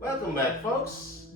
Welcome back, folks.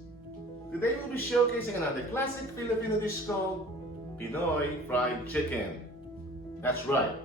Today we'll be showcasing another classic Filipino dish called Pinoy fried chicken. That's right.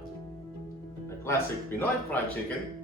The classic Pinoy fried chicken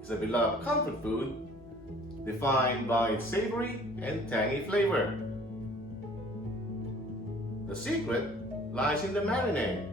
is a beloved comfort food defined by its savory and tangy flavor. The secret lies in the marinade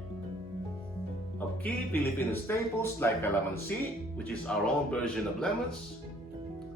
of key Filipino staples like Calamansi, which is our own version of lemons,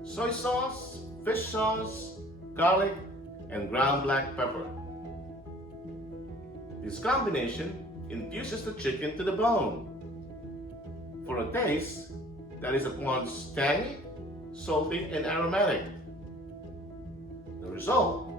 soy sauce, fish sauce, garlic, and ground black pepper. This combination infuses the chicken to the bone for a taste that is at once tangy, salty, and aromatic. The result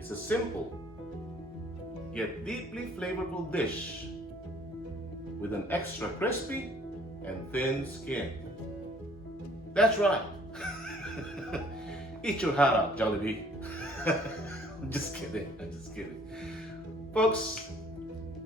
is a simple yet deeply flavorful dish with an extra crispy and thin skin. That's right. Eat your heart out, Jollibee. I'm just kidding. Folks,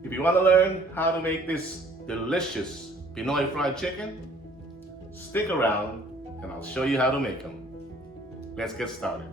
if you want to learn how to make this delicious Pinoy fried chicken, stick around and I'll show you how to make them. Let's get started.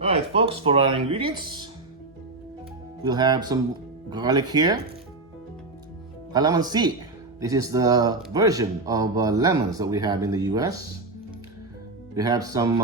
Alright folks, for our ingredients, we'll have some garlic here, Calamansi. This is the version of lemons that we have in the US. We have some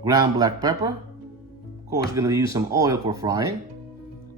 ground black pepper. Of course, we're going to use some oil for frying.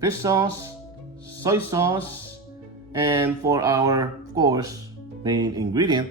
Fish sauce, soy sauce, and for our, of course, main ingredient,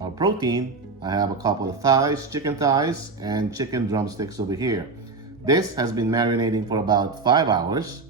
our protein, I have a couple of thighs, chicken thighs, and chicken drumsticks over here. This has been marinating for about 5 hours,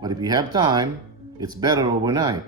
but if you have time, it's better overnight.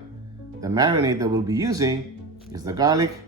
The marinade that we'll be using is the garlic,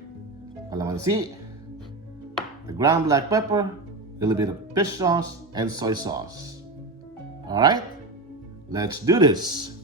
calamansi, the ground black pepper, a little bit of fish sauce, and soy sauce. All right, let's do this.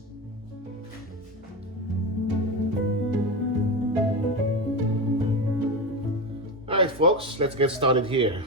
All right, folks, let's get started here.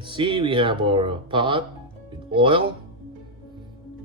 See, we have our pot with oil.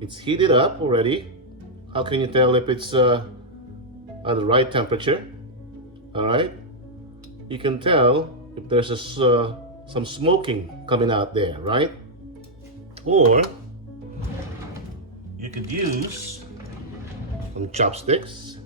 It's heated up already. How can you tell if it's at the right temperature? All right, you can tell if there's some smoking coming out there, right? Or you could use some chopsticks.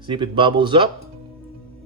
See if it bubbles up.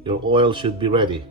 Your oil should be ready.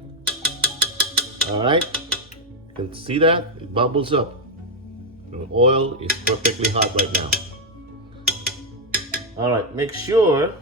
All right, you can see that it bubbles up. The oil is perfectly hot right now. All right, make sure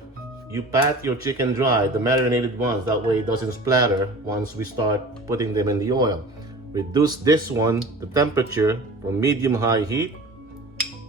you pat your chicken dry, the marinated ones, that way it doesn't splatter once we start putting them in the oil. Reduce this one, the temperature, from medium-high heat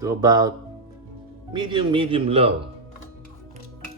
to about medium-low.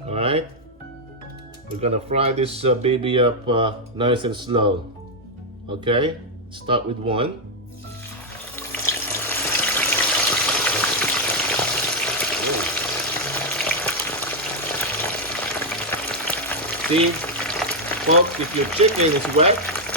All right, we're gonna fry this baby up nice and slow. Okay, start with one. See, folks, if your chicken is wet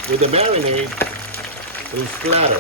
with the marinade, it will splatter.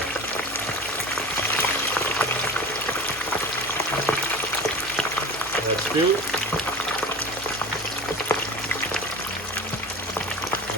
That's two.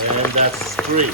And that's three.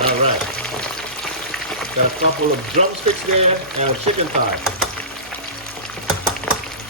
All right. Got a couple of drumsticks there and a chicken thigh.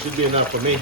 Should be enough for me.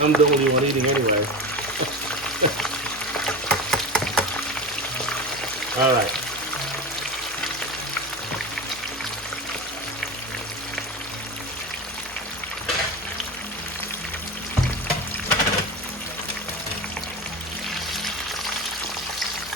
I'm the only one eating anyway. All right.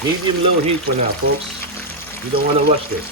Medium-low heat for now, folks. You don't want to rush this.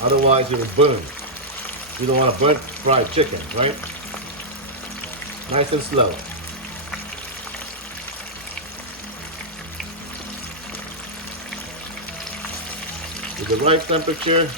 Otherwise, it will burn. You don't want to burn fried chicken, right? Nice and slow. With the right temperature,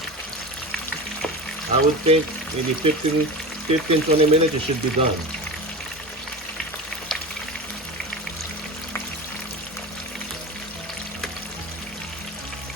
I would think maybe 15, 20 minutes, it should be done.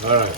All right.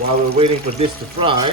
While we're waiting for this to fry,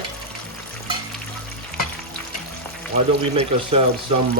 why don't we make ourselves some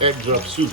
egg drop soup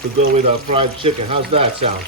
to go with our fried chicken? How's that sound?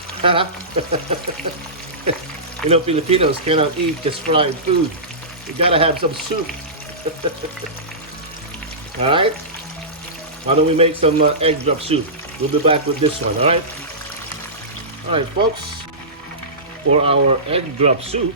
You know, Filipinos cannot eat just fried food. You gotta have some soup. All right? Why don't we make some egg drop soup? We'll be back with this one, all right? All right, folks. For our egg drop soup,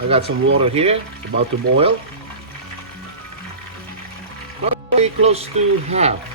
I got some water here. It's about to boil. Probably close to half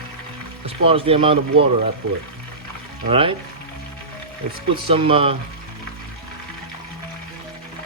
as far as the amount of water I put. All right? Let's put some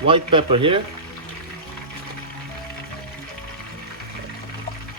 white pepper here.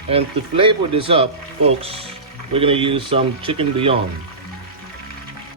And to flavor this up, folks, we're gonna use some chicken bouillon.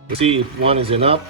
We'll see if one is enough.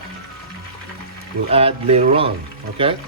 We'll add later on, okay?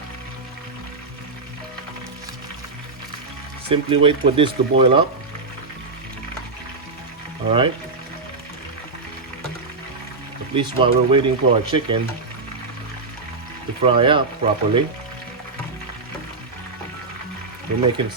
Simply wait for this to boil up. All right? At least while we're waiting for our chicken to fry up properly, we're making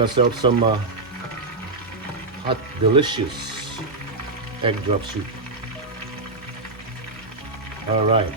ourselves some hot, delicious egg drop soup. All right.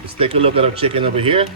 Let's take a look at our chicken over here.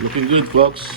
Looking good, folks.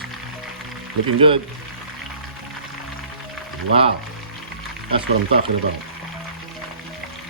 Looking good. Wow. That's what I'm talking about.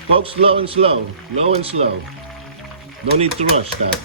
Folks, slow and slow. Low and slow. No need to rush that.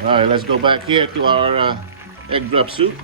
All right, let's go back here to our egg drop soup.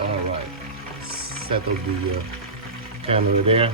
All right. Settle the camera there.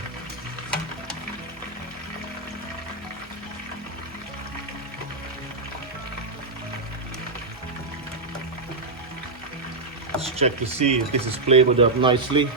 Let's check to see if this is flavored up nicely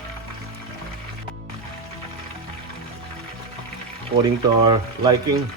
according to our liking.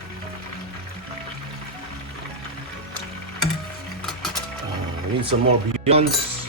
I need some more bouillons.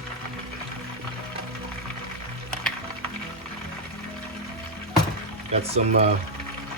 Got some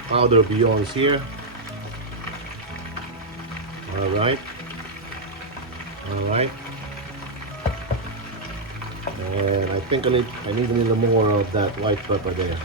powder bouillons here. All right. All right. And I think I need a little more of that white pepper there.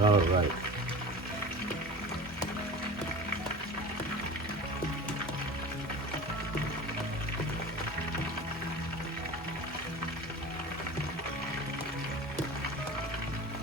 All right.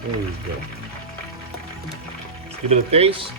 There you go. Let's give it a taste.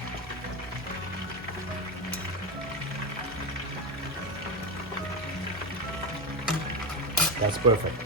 That's perfect.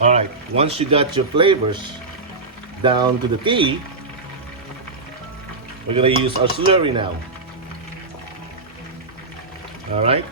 All right, once you got your flavors down to the T, we're gonna use our slurry now. All right,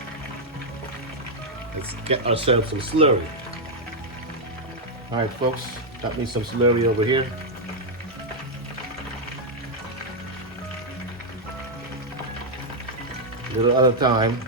let's get ourselves some slurry. All right, folks, got me some slurry over here. A little at a time.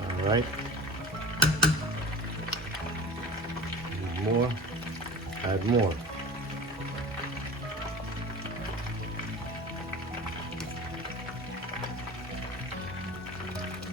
All right. Need more. Add more.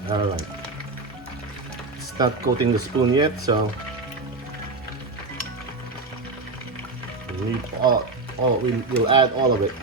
All right. It's not coating the spoon yet, so we need we'll add all of it.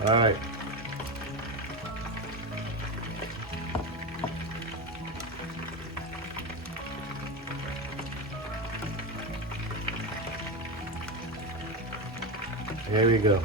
All right. There we go.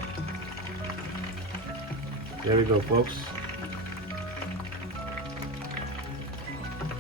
There we go, folks.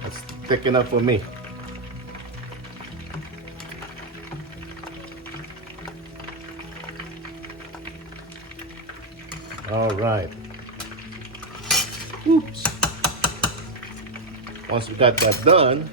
That's thick enough for me. All right. Oops. Once we got that done,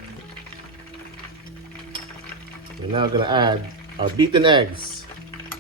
we're now gonna add our beaten eggs.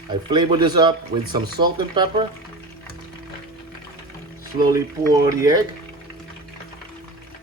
I flavored this up with some salt and pepper. Slowly pour the egg.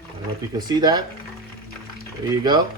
I don't know if you can see that. There you go.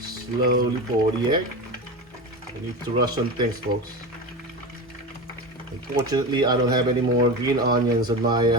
Slowly pour the egg. I need to rush on things, folks. Unfortunately, I don't have any more green onions in my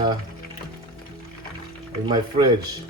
fridge.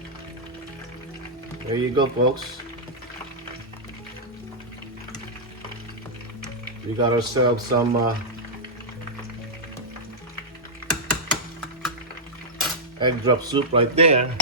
There you go, folks. We got ourselves some egg drop soup right there.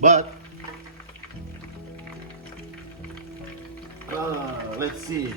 But let's see.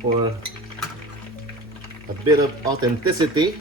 For a bit of authenticity,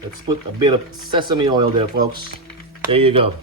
let's put a bit of sesame oil there, folks. There you go.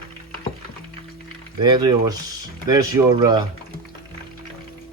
There's your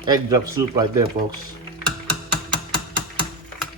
egg drop soup right there, folks.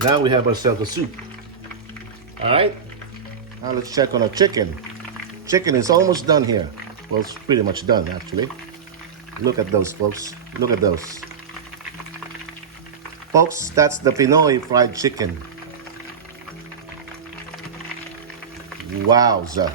Now we have ourselves a soup. All right. Now let's check on our chicken. Chicken is almost done here. Well, it's pretty much done, actually. Look at those, folks. Look at those. Folks, that's the Pinoy fried chicken. Wowza.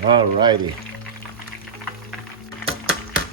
Alrighty.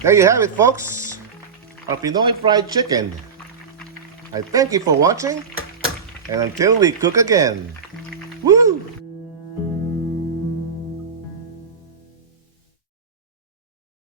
There you have it, folks. Our Pinoy fried chicken. I thank you for watching, and until we cook again. Woo!